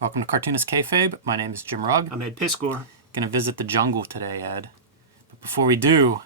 Welcome to Cartoonist Kayfabe. My name is Jim Rugg. I'm Ed Piscor. Gonna visit the jungle today, Ed. But before we do,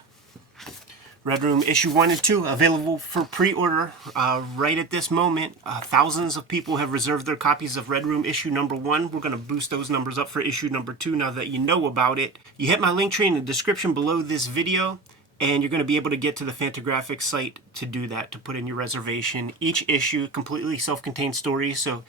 Red Room issue 1 and 2 available for pre-order right at this moment. Thousands of people have reserved their copies of Red Room issue number 1. We're going to boost those numbers up for issue number 2 now that you know about it. You hit my link tree in the description below this video, and you're going to be able to get to the Fantagraphics site to do that, to put in your reservation. Each issue, completely self-contained story, so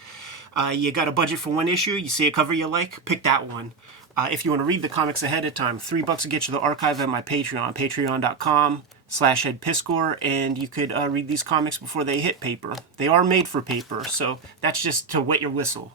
you got a budget for one issue, you see a cover you like, pick that one. If you want to read the comics ahead of time, $3 will get you the archive at my Patreon, patreon.com/edpiscor, and you could read these comics before they hit paper. They are made for paper, so that's just to wet your whistle.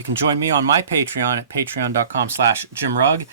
you can join me on my Patreon at patreon.com/JimRugg.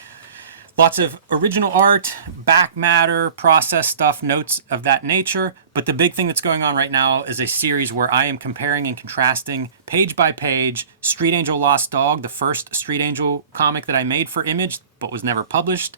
Lots of original art, back matter, process stuff, notes of that nature. But the big thing that's going on right now is a series where I am comparing and contrasting page by page Street Angel Lost Dog, the first Street Angel comic that I made for Image but was never published,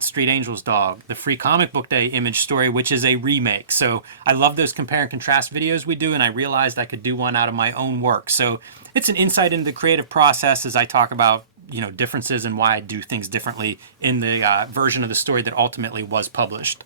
Street Angel's Dog, the Free Comic Book Day Image story, which is a remake. So I love those compare and contrast videos we do, and I realized I could do one out of my own work. So it's an insight into the creative process as I talk about differences and why I do things differently in the version of the story that ultimately was published.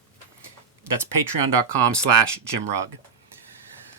That's patreon.com/JimRugg.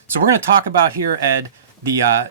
So we're going to talk about here, Ed, the I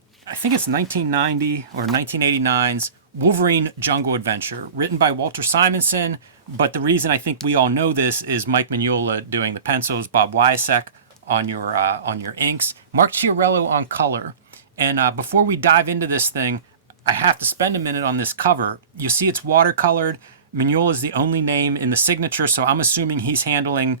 think it's 1990 or 1989's Wolverine Jungle Adventure, written by Walter Simonson. But the reason I think we all know this is Mike Mignola doing the pencils, Bob Wiacek on your inks, Mark Chiarello on color. And before we dive into this thing, I have to spend a minute on this cover. You see it's watercolored. Mignola is the only name in the signature, so I'm assuming he's handling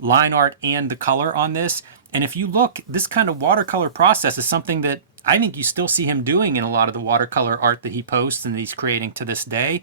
line art and the color on this. And if you look, this kind of watercolor process is something that I think you still see him doing in a lot of the watercolor art that he posts and that he's creating to this day.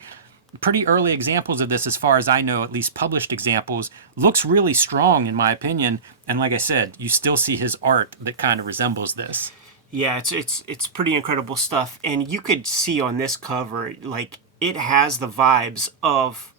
Pretty early examples of this, as far as I know, at least published examples, looks really strong in my opinion. And like I said, you still see his art that kind of resembles this. Yeah, it's pretty incredible stuff, and you could see on this cover, like, it has the vibes of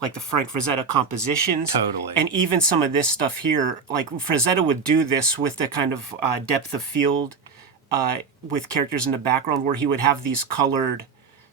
like the Frank Frazetta compositions. Totally. And even some of this stuff here, like Frazetta would do this with the kind of depth of field with characters in the background, where he would have these colored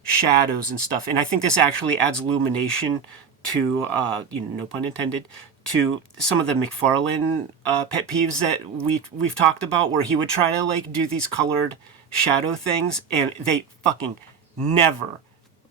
shadows and stuff. And I think this actually adds illumination to, no pun intended, to some of the McFarlane pet peeves that we've talked about, where he would try to like do these colored shadow things, and they fucking never,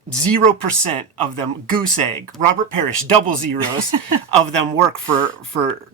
0% of them, goose egg, Robert Parrish, double zeros of them work for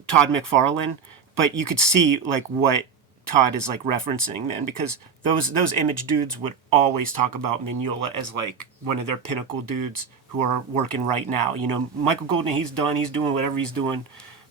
Todd McFarlane. But you could see like what Todd is like referencing, man, because those Image dudes would always talk about Mignola as like one of their pinnacle dudes who are working right now. Michael Golden, he's done, he's doing whatever he's doing,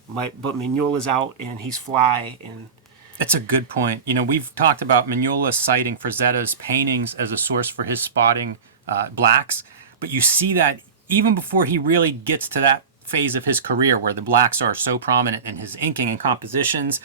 but Mignola's out and he's fly. And it's a good point. We've talked about Mignola citing Frazetta's paintings as a source for his spotting blacks, but you see that even before he really gets to that phase of his career where the blacks are so prominent in his inking and compositions.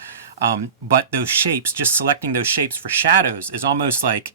But those shapes, just selecting those shapes for shadows is almost like,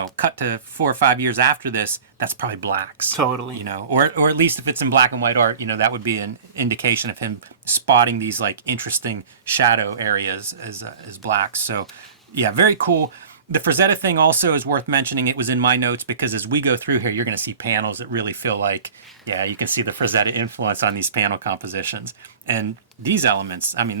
cut to 4 or 5 years after this, that's probably blacks. Totally. Or at least if it's in black and white art, that would be an indication of him spotting these like interesting shadow areas as blacks. So yeah, very cool. The Frazetta thing also is worth mentioning. It was in my notes because as we go through here, you're going to see panels that really feel like, yeah, you can see the Frazetta influence on these panel compositions. And these elements, I mean,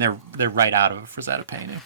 they're right out of a Frazetta painting.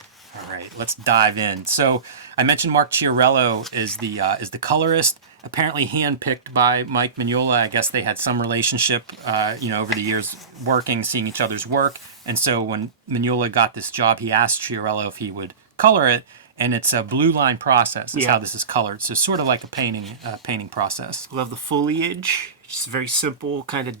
All right, let's dive in. So I mentioned Mark Chiarello is the colorist, apparently handpicked by Mike Mignola. I guess they had some relationship, over the years working, seeing each other's work. And so when Mignola got this job, he asked Chiarello if he would color it. And it's a blue line process is how this is colored. So sort of like a painting process. Love the foliage. Just very simple, kind of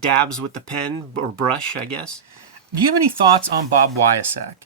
dabs with the pen or brush, I guess. Do you have any thoughts on Bob Wiacek?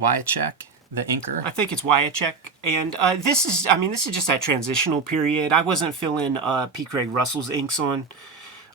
Wiacek, the inker? I think it's Wiacek. And this is just that transitional period. I wasn't feeling P. Craig Russell's inks on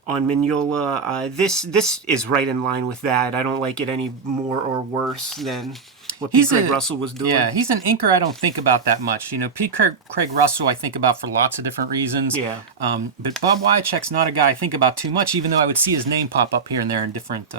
Mignola. This is right in line with that. I don't like it any more or worse than what P. Craig Russell was doing. Yeah, he's an inker I don't think about that much. P. Craig Russell I think about for lots of different reasons. Yeah. But Bob Wiacek's not a guy I think about too much, even though I would see his name pop up here and there in different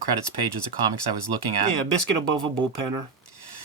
credits pages of comics I was looking at. Yeah, biscuit above a bullpenner.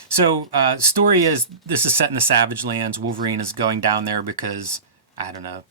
So, story is this is set in the Savage Lands. Wolverine is going down there because, I don't know,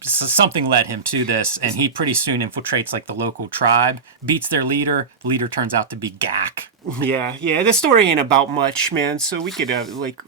something led him to this, and he pretty soon infiltrates like the local tribe, beats their leader. The leader turns out to be Gak. Yeah. The story ain't about much, man. So we could like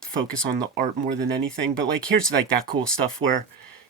focus on the art more than anything. But like, here's like that cool stuff where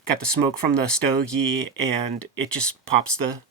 got the smoke from the stogie, and it just pops the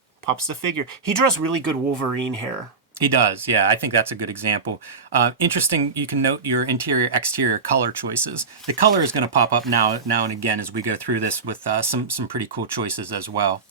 figure. He draws really good Wolverine hair. He does, yeah. I think that's a good example. Interesting, you can note your interior, exterior color choices. The color is going to pop up now and again as we go through this with some pretty cool choices as well.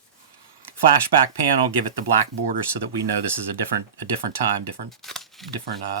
Flashback panel, give it the black border so that we know this is a different time, different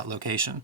location.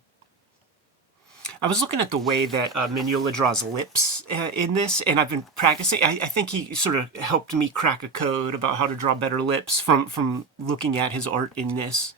I was looking at the way that Mignola draws lips in this, and I've been practicing. I think he sort of helped me crack a code about how to draw better lips from looking at his art in this.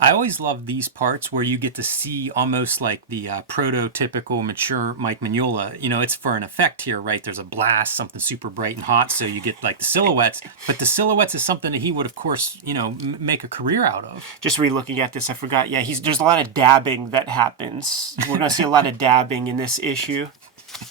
I always love these parts where you get to see almost like the prototypical mature Mike Mignola. You know, it's for an effect here, right? There's a blast, something super bright and hot, so you get like the silhouettes. But the silhouettes is something that he would, of course, you know, make a career out of. Just re-looking at this, I forgot. Yeah, there's a lot of dabbing that happens. We're going to see a lot of dabbing in this issue.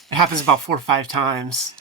It happens about 4 or 5 times.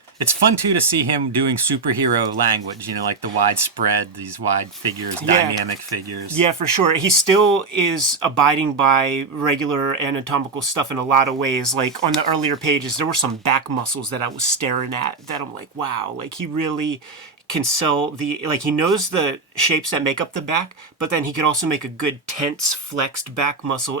It's fun, too, to see him doing superhero language, you know, like the widespread, these wide figures, dynamic figures. Yeah, for sure. He still is abiding by regular anatomical stuff in a lot of ways. Like, on the earlier pages, there were some back muscles that I was staring at that I'm like, wow, like, he really can sell he knows the shapes that make up the back, but then he could also make a good tense, flexed back muscle.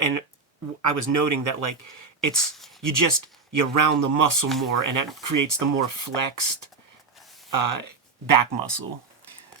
And I was noting that, like, you round the muscle more, and that creates the more flexed back muscle.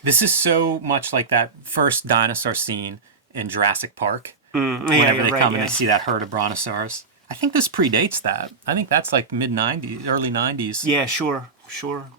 This is so much like that first dinosaur scene in Jurassic Park. Whenever they come and they see that herd of brontosaurus. I think this predates that. I think that's like mid-90s, early 90s. Yeah, sure.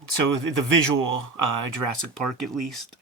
So the visual Jurassic Park, at least.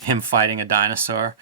Him fighting a dinosaur.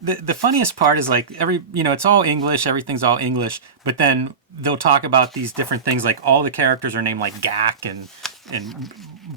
The funniest part is like it's all English, everything's all English, but then they'll talk about these different things, like all the characters are named like Gak and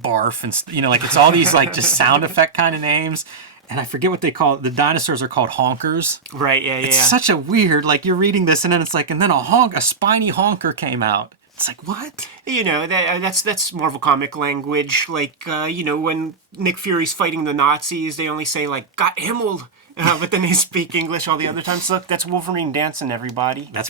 Barf, and like it's all these like just sound effect kind of names, and I forget what they call it. The dinosaurs are called honkers. Right, yeah. It's such a weird, like you're reading this and then it's like, and then a spiny honker came out. It's like, what? You know, that's Marvel comic language. Like, when Nick Fury's fighting the Nazis, they only say like, "Got Himmel." But then they speak English all the other times. Look, that's Wolverine dancing, everybody. That's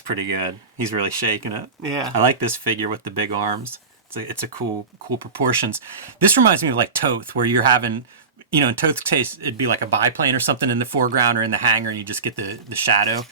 pretty good. He's really shaking it. Yeah. I like this figure with the big arms. It's a cool proportions. This reminds me of like Toth, where you're having, in Toth's case, it'd be like a biplane or something in the foreground or in the hangar, and you just get the shadow.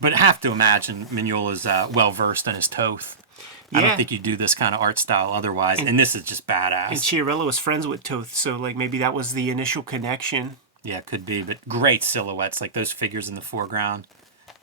But I have to imagine Mignola's well-versed in his Toth. Yeah. I don't think you do this kind of art style otherwise, and this is just badass. And Chiarella was friends with Toth, so like maybe that was the initial connection. Yeah, could be, but great silhouettes, like those figures in the foreground.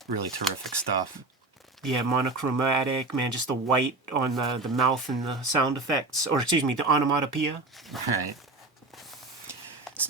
Really terrific stuff. Yeah, monochromatic, man, just the white on the mouth and the sound effects, or excuse me, the onomatopoeia. Right.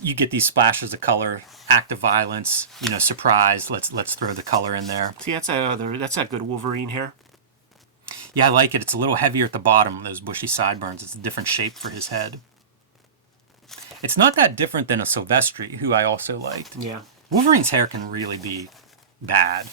You get these splashes of color, act of violence, surprise, let's throw the color in there. See, that's that good Wolverine hair. Yeah, I like it. It's a little heavier at the bottom, those bushy sideburns. It's a different shape for his head. It's not that different than a Silvestri, who I also liked. Yeah. Wolverine's hair can really be bad.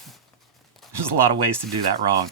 There's a lot of ways to do that wrong.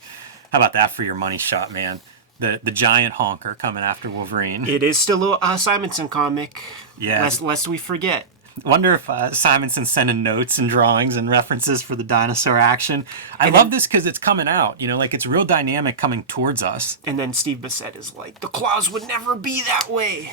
How about that for your money shot, man? The giant honker coming after Wolverine. It is still a Simonson comic. Yeah. Lest we forget. Wonder if Simonson's sending notes and drawings and references for the dinosaur action. I love this because it's coming out. Like it's real dynamic coming towards us. And then Steve Bissette is like, the claws would never be that way.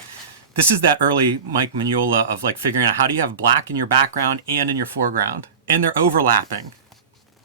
This is that early Mike Mignola of like figuring out how do you have black in your background and in your foreground. And they're overlapping.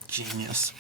Genius.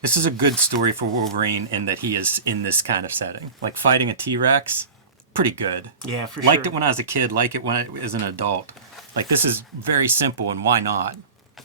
This is a good story for Wolverine in that he is in this kind of setting. Like fighting a T-Rex, pretty good. Yeah, for sure. Liked it when I was a kid, like it when I was an adult. Like this is very simple and why not?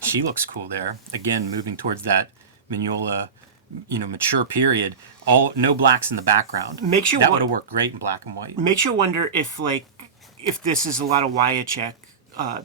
She looks cool there. Again, moving towards that Mignola, mature period. No blacks in the background. That would have worked great in black and white. Makes you wonder if this is a lot of Wyachek,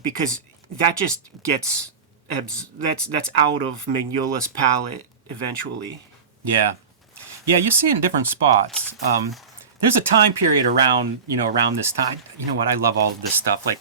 because that just gets that's out of Mignola's palette eventually. Yeah, you see it in different spots. There's a time period around this time. You know what? I love all of this stuff. Like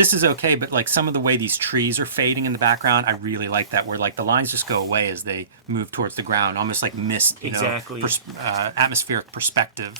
This is okay, but like some of the way these trees are fading in the background, I really like that, where like the lines just go away as they move towards the ground, almost like mist, Exactly. atmospheric perspective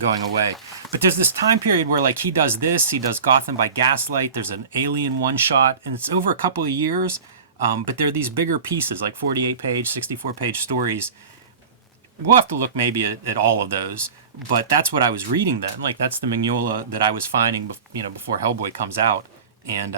going away. But there's this time period where like he does this, he does Gotham by Gaslight, there's an Alien one shot, and it's over a couple of years, but they're these bigger pieces, like 48-page, 64-page stories. We'll have to look maybe at all of those, but that's what I was reading then. Like that's the Mignola that I was finding, before Hellboy comes out. And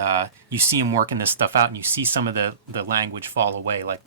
you see him working this stuff out, and you see some of the language fall away, like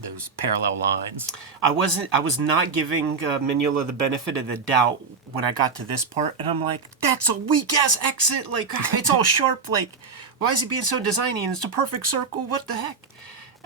those parallel lines. I was not giving Mignola the benefit of the doubt when I got to this part, and I'm like, that's a weak ass exit. Like it's all sharp. Like why is he being so designy? And it's a perfect circle. What the heck?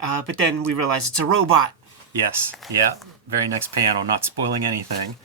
But then we realize it's a robot. Yes, yeah. Very next panel, not spoiling anything,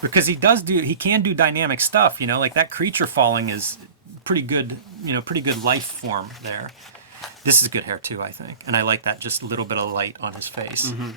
because he can do dynamic stuff. Like that creature falling is pretty good. Pretty good life form there. This is good hair too, I think, and I like that just a little bit of light on his face. Mm-hmm.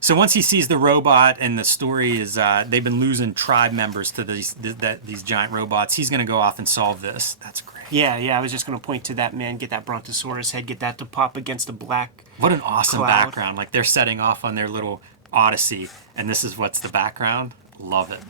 So once he sees the robot, and the story is they've been losing tribe members to these giant robots, he's going to go off and solve this. That's great. Yeah. I was just going to point to that man, get that Brontosaurus head, get that to pop against a black. What an awesome cloud. background! Like they're setting off on their little odyssey, and this is what's the background. Love it.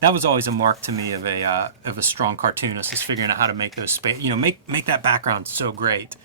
That was always a mark to me of a strong cartoonist, is figuring out how to make those space. Make that background so great.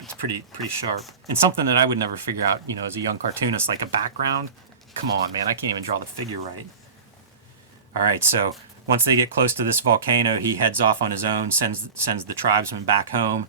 It's pretty sharp, and something that I would never figure out. As a young cartoonist, like a background. Come on, man, I can't even draw the figure right. All right, so once they get close to this volcano, he heads off on his own, sends the tribesmen back home.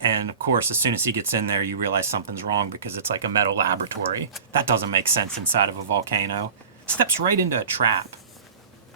And of course, as soon as he gets in there, you realize something's wrong, because it's like a metal laboratory. That doesn't make sense inside of a volcano. Steps right into a trap.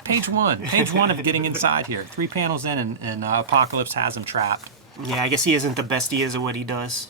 Page one of getting inside here. 3 panels in, and Apocalypse has him trapped. Yeah, I guess he isn't the best he is at what he does.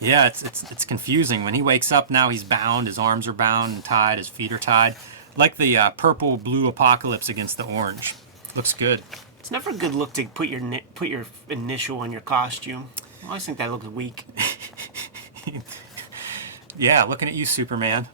Yeah, it's confusing. When he wakes up now, he's bound. His arms are bound and tied. His feet are tied. Like the purple-blue Apocalypse against the orange. Looks good. It's never a good look to put your initial on your costume. I always think that looks weak. Yeah, looking at you, Superman.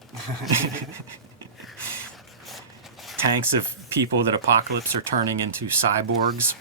Tanks of people that Apocalypse are turning into cyborgs.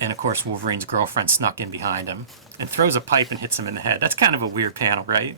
And of course, Wolverine's girlfriend snuck in behind him and throws a pipe and hits him in the head. That's kind of a weird panel, right?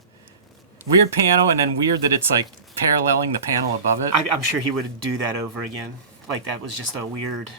Weird panel, and then weird that it's like paralleling the panel above it. I'm sure he would do that over again. Like that was just a weird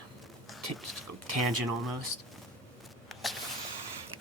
tangent almost.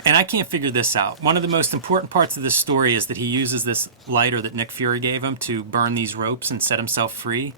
And I can't figure this out. One of the most important parts of this story is that he uses this lighter that Nick Fury gave him to burn these ropes and set himself free.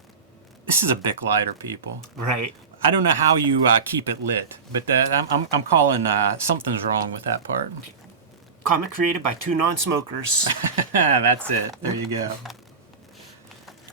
This is a Bic lighter, people. Right. I don't know how you keep it lit, but I'm calling something's wrong with that part. Comic created by 2 non-smokers. That's it. There you go.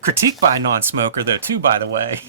Critique by a non-smoker, though, too, by the way.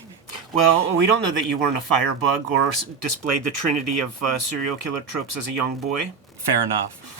Well, we don't know that you weren't a firebug or displayed the trinity of serial killer tropes as a young boy. Fair enough.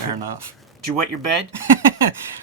Did you wet your bed?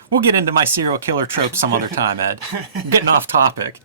We'll get into my serial killer trope some other time, Ed. Getting off topic.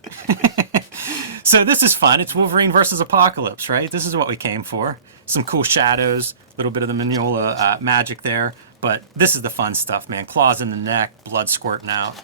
So this is fun. It's Wolverine versus Apocalypse, right? This is what we came for. Some cool shadows, a little bit of the Mignola magic there. But this is the fun stuff, man. Claws in the neck, blood squirting out.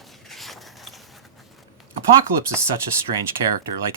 Apocalypse is such a strange character. Like,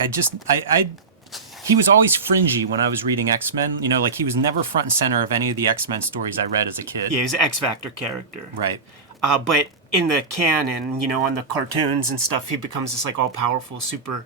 he was always fringy when I was reading X-Men. Like he was never front and center of any of the X-Men stories I read as a kid. Yeah, he's an X-Factor character. Right. But in the canon, on the cartoons and stuff, he becomes this like all-powerful, super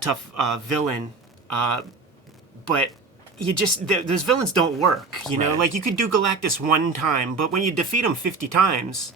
tough villain. But those villains don't work. Right. Like you could do Galactus one time, but when you defeat him 50 times,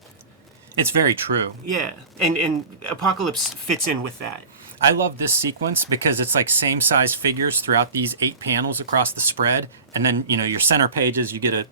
it's very true. Yeah, and Apocalypse fits in with that. I love this sequence because it's like same size figures throughout these 8 panels across the spread, and then your center pages you get a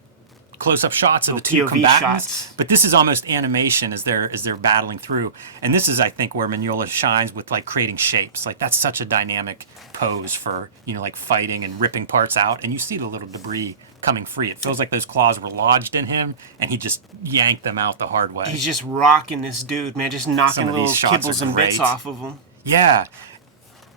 close-up shots of the 2 POV combatants. shots. But this is almost animation as they're battling through, and this is I think where Mignola shines with like creating shapes. Like that's such a dynamic pose for like fighting and ripping parts out, and you see the little debris coming free. It feels like those claws were lodged in him, and he just yanked them out the hard way. He's just rocking this dude, man, just knocking Some of little these shots kibbles are and bits great. off of him. Yeah.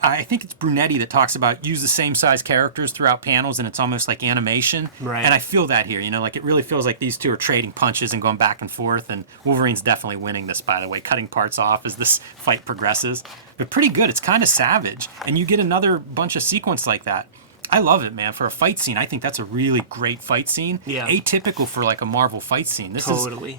I think it's Brunetti that talks about use the same size characters throughout panels, and it's almost like animation. Right. And I feel that here, like it really feels like these two are trading punches and going back and forth, and Wolverine's definitely winning this, by the way, cutting parts off as this fight progresses. But pretty good. It's kind of savage. And you get another bunch of sequence like that. I love it, man. For a fight scene, I think that's a really great fight scene. Yeah. Atypical for like a Marvel fight scene. This Totally. is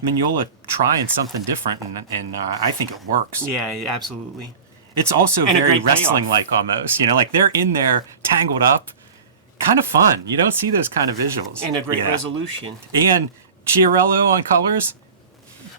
Mignola trying something different, and I think it works. Yeah, absolutely. It's also And a very great payoff. wrestling-like almost. You know, like they're in there tangled up. Kind of fun. You don't see those kind of visuals. And a great resolution. And Chiarello on colors,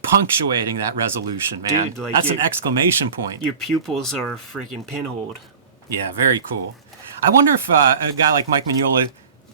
punctuating that resolution, man. Dude, like that's an exclamation point. Your pupils are freaking pinholed. Yeah, very cool. I wonder if a guy like Mike Mignola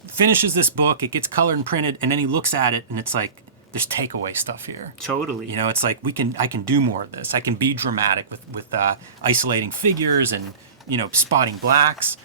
finishes this book, it gets colored and printed, and then he looks at it and it's like, there's takeaway stuff here. Totally. You know, it's like I can do more of this. I can be dramatic with isolating figures and, you know, spotting blacks.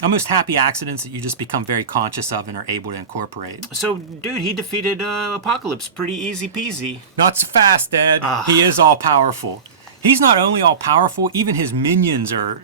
Almost happy accidents that you just become very conscious of and are able to incorporate. So, dude, he defeated Apocalypse pretty easy peasy. Not so fast, Ed. He is all powerful. He's not only all powerful, even his minions are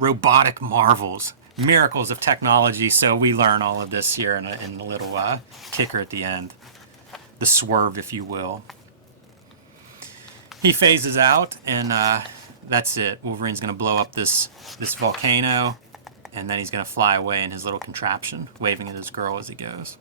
robotic marvels, miracles of technology. So we learn all of this here in a little kicker at the end, the swerve, if you will. He phases out, and that's it. Wolverine's gonna blow up this volcano, and then he's gonna fly away in his little contraption, waving at his girl as he goes.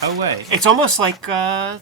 Oh wait, It's almost like the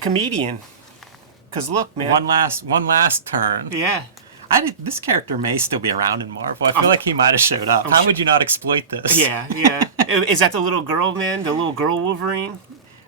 comedian. Cause look, man. one last turn. Yeah. This character may still be around in Marvel. I feel like he might have showed up. How would you not exploit this? Yeah. Is that the little girl, man? The little girl Wolverine?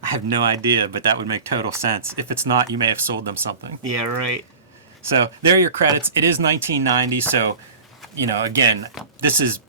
I have no idea, but that would make total sense. If it's not, you may have sold them something. Yeah, right. So there are your credits. It is 1990, so, you know, again, this is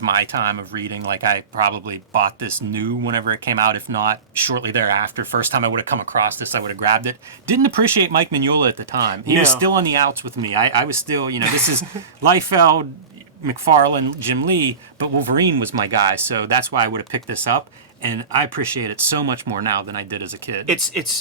my time of reading. Like, I probably bought this new whenever it came out, if not shortly thereafter. First time I would have come across this, I would have grabbed it. Didn't appreciate Mike Mignola at the time. He was still on the outs with me. I was still, you know, this is Liefeld, McFarlane, Jim Lee, but Wolverine was my guy, so that's why I would have picked this up. And I appreciate it so much more now than I did as a kid.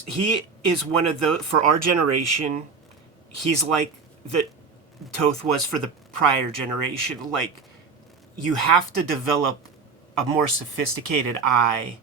He is one of the, for our generation, he's like the Toth was for the prior generation. Like, you have to develop a more sophisticated eye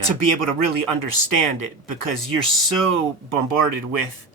to be able to really understand it, because you're so bombarded with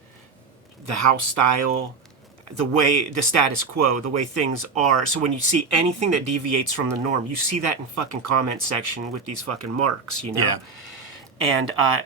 the house style, the status quo, the way things are. So when you see anything that deviates from the norm, you see that in fucking comment section with these fucking marks, you know? Yeah. And I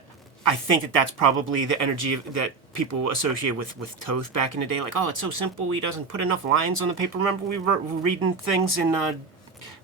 think that's probably the energy that people associate with Toth back in the day. Like, oh, it's so simple. He doesn't put enough lines on the paper. Remember we were reading things in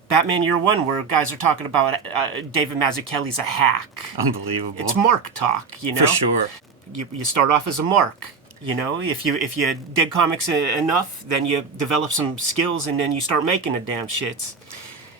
Batman Year One where guys are talking about David Mazzucchelli's a hack. Unbelievable. It's mark talk, you know? For sure. You start off as a mark. You know, if you dig comics enough, then you develop some skills, and then you start making the damn shits.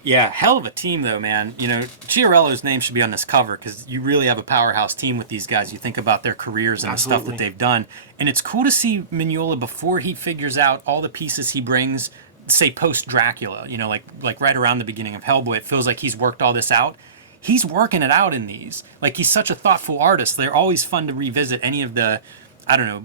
Yeah, hell of a team, though, man. You know, Chiarello's name should be on this cover because you really have a powerhouse team with these guys. You think about their careers and the stuff that they've done. And it's cool to see Mignola before he figures out all the pieces he brings, say, post-Dracula. You know, like right around the beginning of Hellboy, it feels like he's worked all this out. He's working it out in these. Like, he's such a thoughtful artist. They're always fun to revisit any of the, I don't know,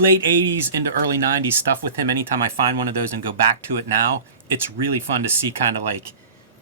late 80s into early 90s stuff with him. Anytime I find one of those and go back to it now, it's really fun to see kind of like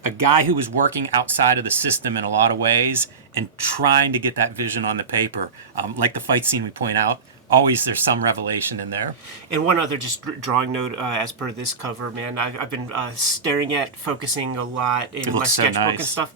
a guy who was working outside of the system in a lot of ways and trying to get that vision on the paper. Like the fight scene we point out, always there's some revelation in there. And one other just drawing note as per this cover, man, I've been staring at, focusing a lot in my sketchbook and stuff,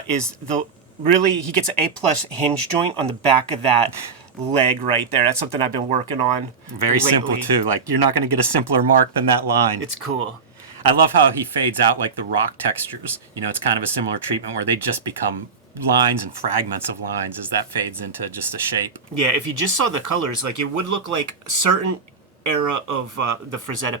is he gets an A+ hinge joint on the back of that leg right there. That's something I've been working on Very lately. simple, too. Like, you're not going to get a simpler mark than that line. It's cool. I love how he fades out like the rock textures. You know, it's kind of a similar treatment where they just become lines and fragments of lines as that fades into just a shape. Yeah, if you just saw the colors, like, it would look like a certain era of the Frazetta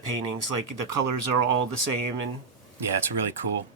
paintings. Like, the colors are all the same, and Yeah, it's really cool.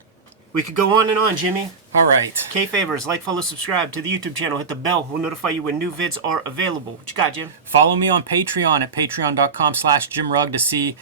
we could go on and on, Jimmy. All right. Kayfabers, like, follow, subscribe to the YouTube channel. Hit the bell. We'll notify you when new vids are available. What you got, Jim? Follow me on Patreon at patreon.com/JimRugg to see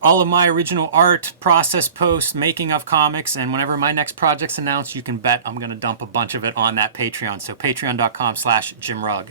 all of my original art, process posts, making of comics, and whenever my next project's announced, you can bet I'm going to dump a bunch of it on that Patreon. So patreon.com/JimRugg.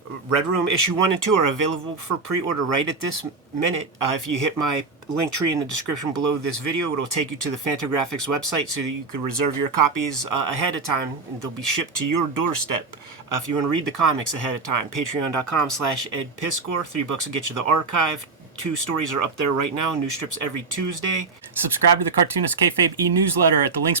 Red Room issue 1 and 2 are available for pre-order right at this minute. If you hit my link tree in the description below this video, it'll take you to the Fantagraphics website so that you can reserve your copies ahead of time, and they'll be shipped to your doorstep. If you want to read the comics ahead of time, patreon.com/EdPiskor. $3 will get you the archive. 2 stories are up there right now. New strips every Tuesday. Subscribe to the Cartoonist Kayfabe e-newsletter at the links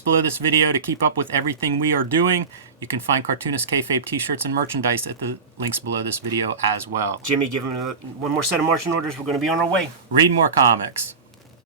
below this video to keep up with everything we are doing. You can find Cartoonist Kayfabe t-shirts and merchandise at the links below this video as well. Jimmy, give him one more set of marching orders. We're going to be on our way. Read more comics.